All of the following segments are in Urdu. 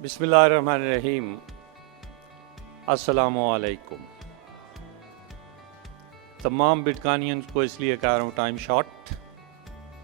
بسم اللہ الرحمن الرحیم. السلام علیکم. تمام بٹکانینز کو اس لیے کہہ رہا ہوں ٹائم شارٹ،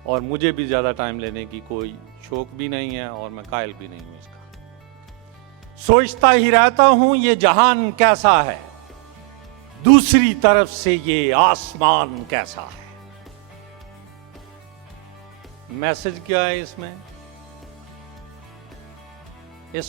اور مجھے بھی زیادہ ٹائم لینے کی کوئی شوق بھی نہیں ہے اور میں قائل بھی نہیں ہوں اس کا. سوچتا ہی رہتا ہوں یہ جہان کیسا ہے، دوسری طرف سے یہ آسمان کیسا ہے. میسج کیا ہے اس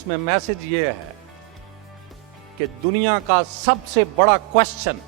میں میسج یہ ہے کہ دنیا کا سب سے بڑا کوشچن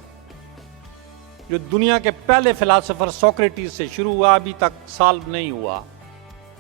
جو دنیا کے پہلے فلاسفر سوکریٹس سے شروع ہوا ابھی تک سالو نہیں ہوا،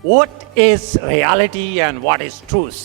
what is reality and what is truth.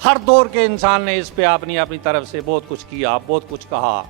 ہر دور کے انسان نے اس پہ اپنی طرف سے بہت کچھ کیا، بہت کچھ کہا،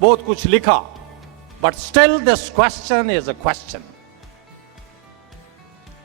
بہت کچھ لکھا، but still this question is a question.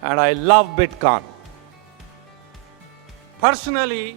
And I love Bitcoin. Personally,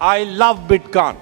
I love Bitcoin.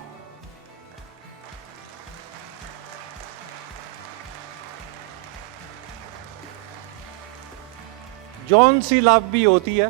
جون سی لو بھی ہوتی ہے،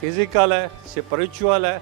فزیکل ہے، اسپرچوئل ہے،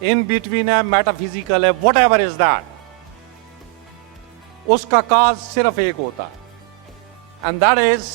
ان بٹوین ہے، میٹا فزیکل ہے، واٹ ایور از دیٹ. اس کا کاز صرف ایک ہوتا ہے، and that is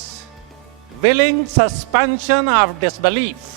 willing suspension of disbelief.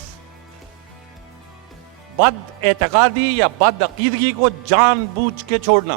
بد اعتقادی یا بد عقیدگی کو جان بوجھ کے چھوڑنا.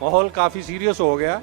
ماحول کافی سیریس ہو گیا،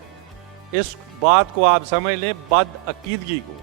اس بات کو آپ سمجھ لیں، بد عقیدگی کو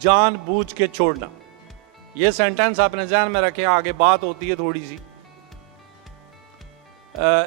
جان بوجھ کے چھوڑنا. یہ سینٹنس اپنے ذہن میں رکھیں، آگے بات ہوتی ہے تھوڑی سی.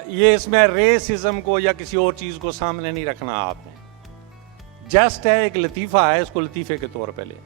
یہ اس میں ریسزم کو یا کسی اور چیز کو سامنے نہیں رکھنا. آپ نے جسٹ ہے، ایک لطیفہ ہے، اس کو لطیفے کے طور پہ لیں.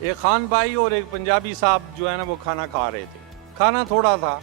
ایک خان بھائی اور ایک پنجابی صاحب جو ہے نا وہ کھانا کھا رہے تھے. کھانا تھوڑا تھا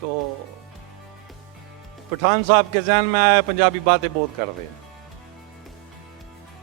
تو پٹھان صاحب کے ذہن میں آیا پنجابی باتیں بہت کر رہے ہیں،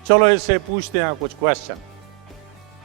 چلو اس سے پوچھتے ہیں کچھ کویسچن.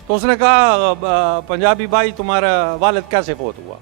تو اس نے کہا پنجابی بھائی تمہارا والد کیسے فوت ہوا؟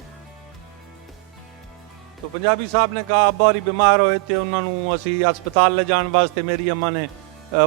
تو پنجابی صاحب نے کہا ابا ہوری بیمار ہوئے تھے، انہوں نے اسی ہسپتال لے جان واسطے میری اماں نے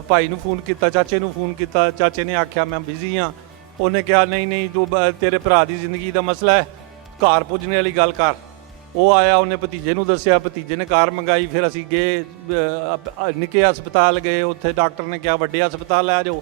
بھائی نو فون کیتا، چاچے نو فون کیتا. چاچے نے آکھیا میں بزی ہاں. انہیں کہا نہیں تو تیرے بھرا دی زندگی دا مسئلہ ہے، گھر پجنے والی گل کر. وہ آیا، انہیں بھتیجے نو دسیا، بھتیجے نے کار منگائی. پھر اسی گئے نکے ہسپتال گئے، اتنے ڈاکٹر نے کہا وڈے ہسپتال لے جاؤ،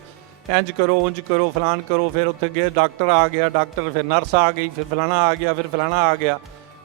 انج کرو انج کرو فلان کرو. پھر اتنے گئے، ڈاکٹر آ گیا، ڈاکٹر پھر نرس آ گئی، پھر فلانا آ گیا، پھر فلانا آ گیا.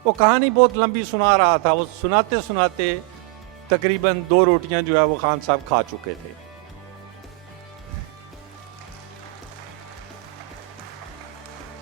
وہ کہانی بہت لمبی سنا رہا تھا. وہ سناتے سناتے تقریباً 2 روٹیاں جو ہے وہ خان صاحب کھا چکے تھے.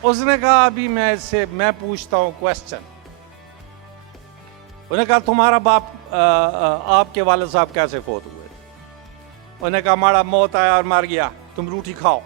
اس نے کہا ابھی میں پوچھتا ہوں کویسچن. انہوں نے کہا تمہارا باپ آپ کے والد صاحب کیسے فوت ہوئے؟ انہوں نے کہا ماڑا موت آیا اور مار گیا، تم روٹی کھاؤ.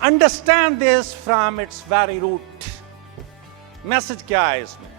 Understand this from its very root. Message کیا ہے اس میں؟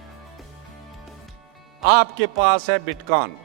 آپ کے پاس ہے بٹکان.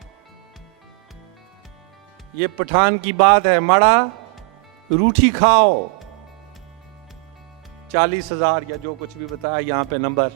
یہ پٹھان کی بات ہے، ماڑا روٹی کھاؤ. 40,000 یا جو کچھ بھی بتایا یہاں پہ نمبر.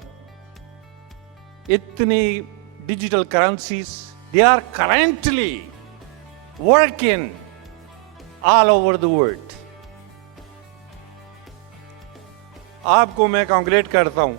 اتنی digital currencies they are currently working all over the world. آپ کو میں کانگریٹ کرتا ہوں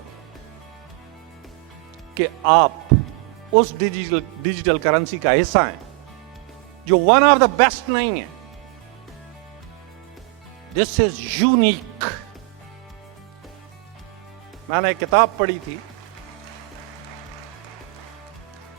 کہ آپ اس ڈیجیٹل کرنسی کا حصہ ہیں جو ون آف دا بیسٹ نہیں ہے. دس از یونیک. میں نے ایک کتاب پڑھی تھی،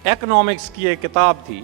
اکنامکس کی ایک کتاب تھی،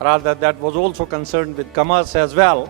rather that was also concerned with commerce as well.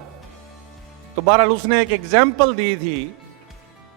تو بہرحال اس نے ایک ایگزامپل دی تھی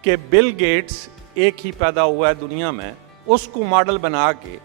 کہ بل گیٹس ایک ہی پیدا ہوا ہے دنیا میں، اس کو ماڈل بنا کے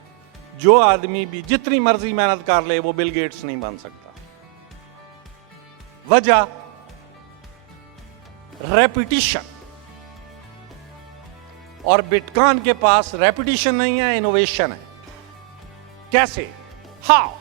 جو آدمی بھی جتنی مرضی محنت کر لے وہ بل گیٹس نہیں بن سکتا. وجہ ریپیٹیشن. اور بٹکان کے پاس ریپیٹیشن نہیں ہے، انوویشن ہے. کیسے؟ How?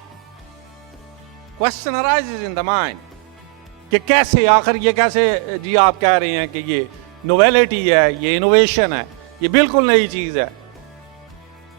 Question arises in the mind کہ کیسے، آخر یہ کیسے جی آپ کہہ رہے ہیں کہ یہ نویلٹی ہے، یہ انوویشن ہے، یہ بالکل نئی چیز ہے.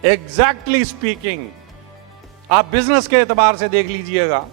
ایگزیکٹلی اسپیکنگ آپ بزنس کے اعتبار سے دیکھ لیجئے گا،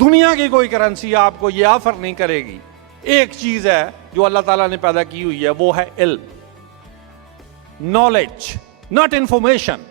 دنیا کی کوئی کرنسی آپ کو یہ آفر نہیں کرے گی. ایک چیز ہے جو اللہ تعالیٰ نے پیدا کی ہوئی ہے، وہ ہے علم، نالج، ناٹ انفارمیشن.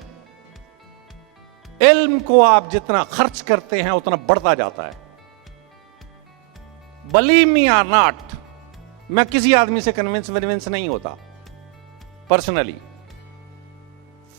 علم کو آپ جتنا خرچ کرتے ہیں اتنا بڑھتا جاتا ہے. بلیو می آر ناٹ، میں کسی آدمی سے کنونس نہیں ہوتا پرسنلی.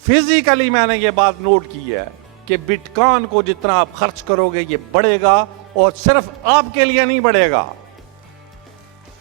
فزیکلی میں نے یہ بات نوٹ کی ہے کہ بٹ کوائن کو جتنا آپ خرچ کرو گے یہ بڑھے گا، اور صرف آپ کے لیے نہیں بڑھے گا،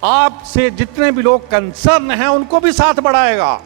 آپ سے جتنے بھی لوگ کنسرن ہیں ان کو بھی ساتھ بڑھائے گا.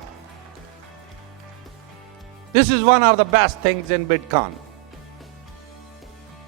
This is one of the best things in Bitcoin.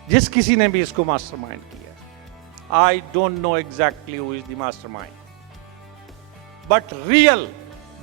جس کسی نے بھی اس کو ماسٹر مائنڈ کیا، I don't know exactly who is the mastermind but, بٹ ریئل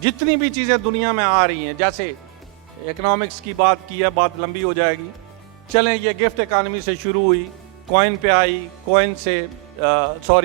جتنی بھی چیزیں دنیا میں آ رہی ہیں، جیسے اکنامکس کی بات کی ہے، بات لمبی ہو جائے گی. چلیں، یہ گفٹ اکانومی سے شروع ہوئی، کوائن پہ آئی، کوائن سے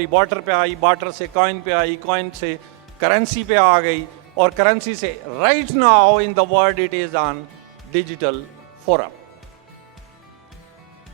بارٹر پہ آئی، بارٹر سے کوائن پہ آئی، کوائن سے کرنسی پہ آ گئی، اور کرنسی سے right now in the world it is on digital forum.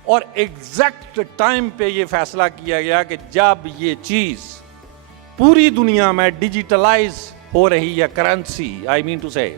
اور ایگزیکٹ ٹائم پہ یہ فیصلہ کیا گیا کہ جب یہ چیز پوری دنیا میں ڈیجیٹلائز ہو رہی ہے، کرنسی، آئی مین ٹو سے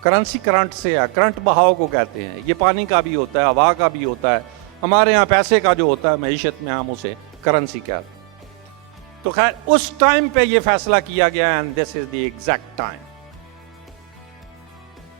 کرنسی کرنٹ سے ہے، کرنٹ بہاؤ کو کہتے ہیں. یہ پانی کا بھی ہوتا ہے، ہوا کا بھی ہوتا ہے، ہمارے ہاں پیسے کا جو ہوتا ہے معیشت میں ہم اسے کرنسی کہتے ہیں. تو خیر اس ٹائم پہ یہ فیصلہ کیا گیا، and this is the exact time.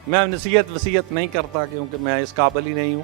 میں نصیحت وصیت نہیں کرتا کیونکہ میں اس قابل ہی نہیں ہوں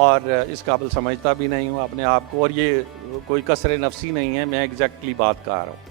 اور اس قابل سمجھتا بھی نہیں ہوں اپنے آپ کو، اور یہ کوئی کثر نفسی نہیں ہے، میں ایگزیکٹلی بات کر رہا ہوں.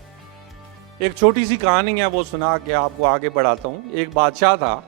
ایک چھوٹی سی کہانی ہے، وہ سنا کے آپ کو آگے بڑھاتا ہوں. ایک بادشاہ تھا.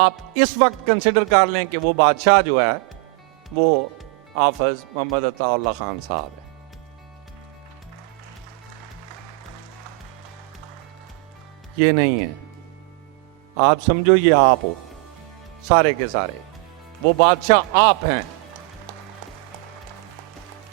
آپ اس وقت کنسیڈر کر لیں کہ وہ بادشاہ جو ہے وہ حافظ محمد عطا اللہ خان صاحب ہے. یہ نہیں ہے، آپ سمجھو یہ آپ ہو، سارے کے سارے. وہ بادشاہ آپ ہیں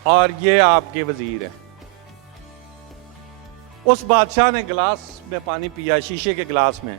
اور یہ آپ کے وزیر ہیں. اس بادشاہ نے گلاس میں پانی پیا، شیشے کے گلاس میں،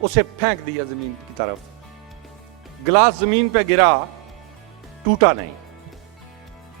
اسے پھینک دیا زمین کی طرف. گلاس زمین پہ گرا، ٹوٹا نہیں.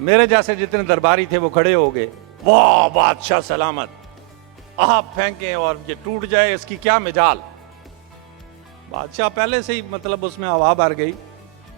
میرے جیسے جتنے درباری تھے وہ کھڑے ہو گئے، واہ بادشاہ سلامت، آپ پھینکیں اور یہ ٹوٹ جائے، اس کی کیا مجال. بادشاہ پہلے سے ہی مطلب اس میں ہوا بھر گئی،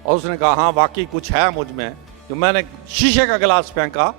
اور اس نے کہا ہاں واقعی کچھ ہے مجھ میں، جو میں نے شیشے کا گلاس پھینکا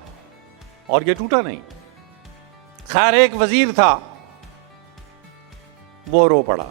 اور یہ ٹوٹا نہیں. خیر ایک وزیر تھا، وہ رو پڑا.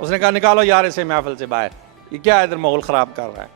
اس نے کہا نکالو یار اسے محفل سے باہر، یہ کیا ادھر ماحول خراب کر رہا ہے.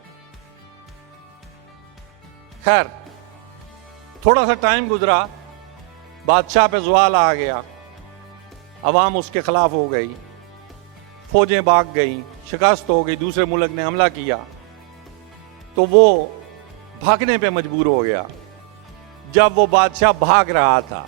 خیر تھوڑا سا ٹائم گزرا، بادشاہ پہ زوال آ گیا، عوام اس کے خلاف ہو گئی، فوجیں بھاگ گئیں، شکست ہو گئی، دوسرے ملک نے حملہ کیا، تو وہ بھاگنے پہ مجبور ہو گیا. جب وہ بادشاہ بھاگ رہا تھا،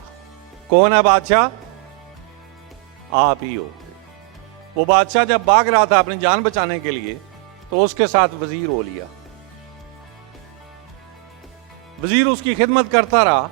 کون ہے بادشاہ؟ آپ ہی ہو. وہ بادشاہ جب بھاگ رہا تھا اپنی جان بچانے کے لیے، تو اس کے ساتھ وزیر ہو لیا. وزیر اس کی خدمت کرتا رہا.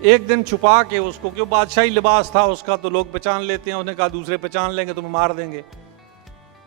ایک دن چھپا کے اس کو، کیوں بادشاہی لباس تھا اس کا تو لوگ پہچان لیتے ہیں، انہوں نے کہا دوسرے پہچان لیں گے تو مار دیں گے.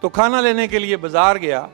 تو کھانا لینے کے لیے بازار گیا،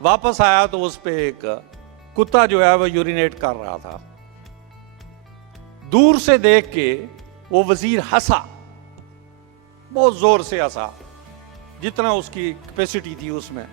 واپس آیا تو اس پہ ایک کتا جو ہے وہ یورینیٹ کر رہا تھا. دور سے دیکھ کے وہ وزیر ہنسا، بہت زور سے ہنسا، جتنا اس کی کیپیسٹی تھی اس میں.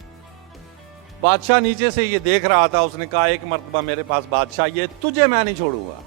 بادشاہ نیچے سے یہ دیکھ رہا تھا. اس نے کہا ایک مرتبہ میرے پاس بادشاہ، یہ تجھے میں نہیں چھوڑوں گا.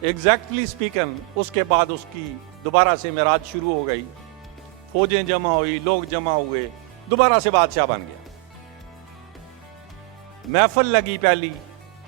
ایگزیکٹلی اسپیکن اس کے بعد اس کی دوبارہ سے معراج شروع ہو گئی، فوجیں جمع ہوئی، لوگ جمع ہوئے، دوبارہ سے بادشاہ بن گیا. محفل لگی پہلی،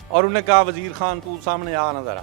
اور انہوں نے کہا وزیر خان تو سامنے آ نہ ذرا،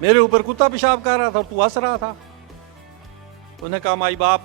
میرے اوپر کتا پیشاب کر رہا تھا اور تو ہنس رہا تھا. انہوں نے کہا مائی باپ،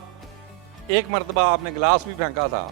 ایک مرتبہ آپ نے گلاس بھی پھینکا تھا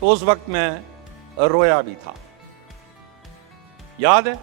تو اس وقت میں رویا بھی تھا، یاد ہے؟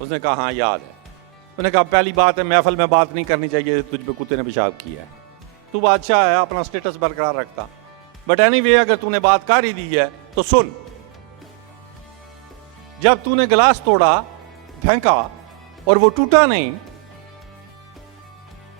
اس نے کہا ہاں یاد ہے. انہوں نے کہا پہلی بات ہے محفل میں بات نہیں کرنی چاہیے تجھ پہ کتے نے پیشاب کیا ہے، تو بادشاہ ہے اپنا سٹیٹس برقرار رکھتا. بٹ اینی وے اگر تو نے بات کر ہی دی ہے تو سن، جب تو نے گلاس توڑا، پھینکا اور وہ ٹوٹا نہیں،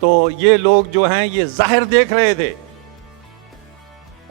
تو یہ لوگ جو ہیں یہ ظاہر دیکھ رہے تھے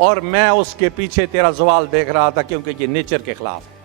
اور میں اس کے پیچھے تیرا زوال دیکھ رہا تھا کیونکہ یہ نیچر کے خلاف ہے.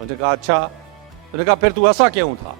اس نے کہا اچھا. اس نے کہا پھر تو ہنسا کیوں تھا؟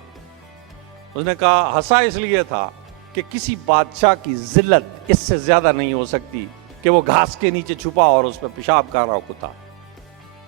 اس نے کہا ہنسا اس لیے تھا کہ کسی بادشاہ کی ذلت اس سے زیادہ نہیں ہو سکتی کہ وہ گھاس کے نیچے چھپا اور اس پہ پیشاب کر رہا کتا.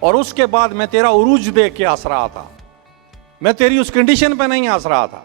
اور اس کے بعد میں تیرا عروج دیکھ کے ہنس رہا تھا, میں تیری اس کنڈیشن پہ نہیں ہنس رہا تھا.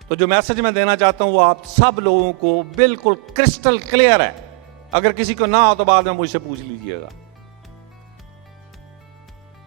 تو جو میسج میں دینا چاہتا ہوں وہ آپ سب لوگوں کو بالکل کرسٹل کلیئر ہے. اگر کسی کو نہ ہو تو بعد میں مجھ سے پوچھ لیجئے گا.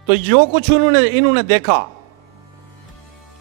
تو جو کچھ انہوں نے دیکھا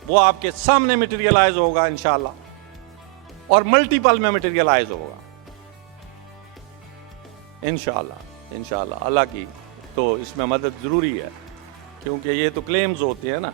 وہ آپ کے سامنے مٹیریلائز ہوگا انشاءاللہ, اور ملٹیپل میں مٹیریلائز ہوگا انشاءاللہ. اللہ کی تو اس میں مدد ضروری ہے, کیونکہ یہ تو کلیمز ہوتے ہیں نا.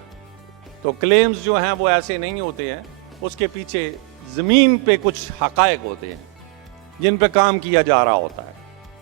تو کلیمز جو ہیں وہ ایسے نہیں ہوتے ہیں, اس کے پیچھے زمین پہ کچھ حقائق ہوتے ہیں جن پہ کام کیا جا رہا ہوتا ہے.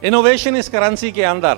انوویشن اس کرنسی کے اندر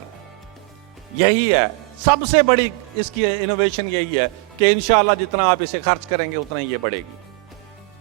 یہی ہے, سب سے بڑی اس کی انوویشن یہی ہے کہ انشاءاللہ جتنا آپ اسے خرچ کریں گے اتنا ہی یہ بڑھے گی.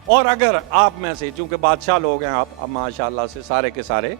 اور اگر آپ میں سے, چونکہ بادشاہ لوگ ہیں آپ ماشاءاللہ سے سارے کے سارے,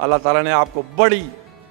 اللہ تعالیٰ نے آپ کو بڑی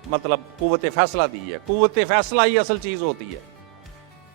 مطلب قوت فیصلہ دی ہے. قوت فیصلہ ہی اصل چیز ہوتی ہے,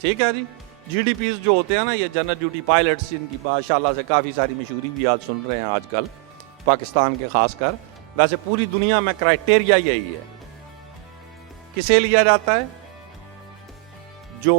ٹھیک ہے جی. جی ڈی پیز جو ہوتے ہیں نا, یہ جنرل ڈیوٹی پائلٹس, جن کی ماشاءاللہ سے کافی ساری مشہوری بھی آج سن رہے ہیں آج کل پاکستان کے خاص کر. ویسے پوری دنیا میں کرائٹیریا یہی ہے. کسے لیا جاتا ہے؟ جو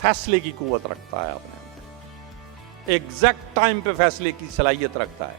فیصلے کی قوت رکھتا ہے, اپنے ایگزیکٹ ٹائم پہ فیصلے کی صلاحیت رکھتا ہے.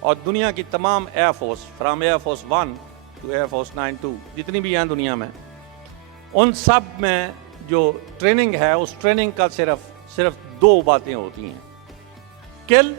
اور دنیا کی تمام air force, from air force 1 to air force 9-2 جتنی بھی ہیں دنیا میں, ان سب میں جو ٹریننگ ہے اس ٹریننگ کا صرف 2 باتیں ہوتی ہیں. کل,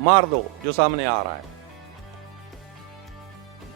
مار دو جو سامنے آ رہا ہے.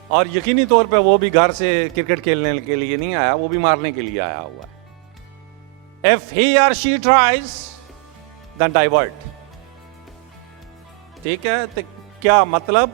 اور یقینی طور پہ وہ بھی گھر سے کرکٹ کھیلنے کے لیے نہیں آیا, وہ بھی مارنے کے لیے آیا ہوا ہے. If he or she tries, then divert. ٹھیک ہے, تو کیا مطلب,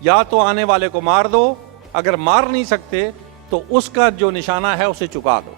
یا تو آنے والے کو مار دو, اگر مار نہیں سکتے تو اس کا جو نشانہ ہے اسے چکا دو.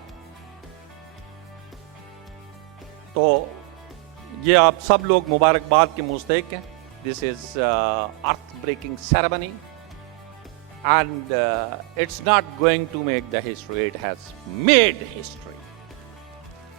تو یہ آپ سب لوگ مبارکباد کے مستحق ہیں. This is earth breaking ceremony, and it's not going to make the history, it has made history,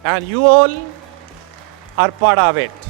and you all are part of it.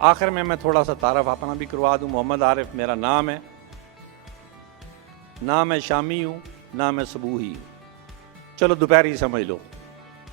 آخر میں تھوڑا سا تعارف اپنا بھی کروا دوں. محمد عارف میرا نام ہے, نہ میں شامی ہوں نہ میں صبوحی ہوں, چلو دوپہری سمجھ لو,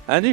ہیں جی.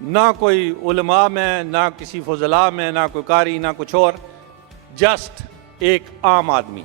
نہ کوئی علماء میں, نہ کسی فضلاء میں, نہ کوئی قاری, نہ کچھ اور, جسٹ ایک عام آدمی.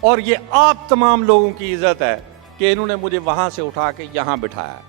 اور یہ آپ تمام لوگوں کی عزت ہے کہ انہوں نے مجھے وہاں سے اٹھا کے یہاں بٹھایا.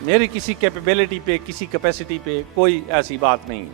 میری کسی کیپیبلٹی پہ, کسی کیپیسٹی پہ کوئی ایسی بات نہیں.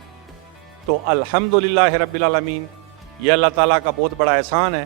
تو الحمدللہ رب العالمین, یہ اللہ تعالیٰ کا بہت بڑا احسان ہے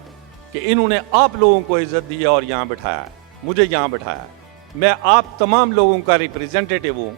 کہ انہوں نے آپ لوگوں کو عزت دی اور یہاں بٹھایا ہے, مجھے یہاں بٹھایا ہے. میں آپ تمام لوگوں کا ریپریزنٹیٹیو ہوں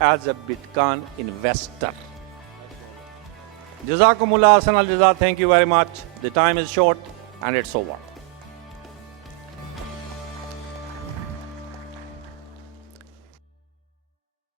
ایز اے بٹکان انویسٹر. جزاکم اللہ احسن الجزا. Thank you very much. The time is short and it's over.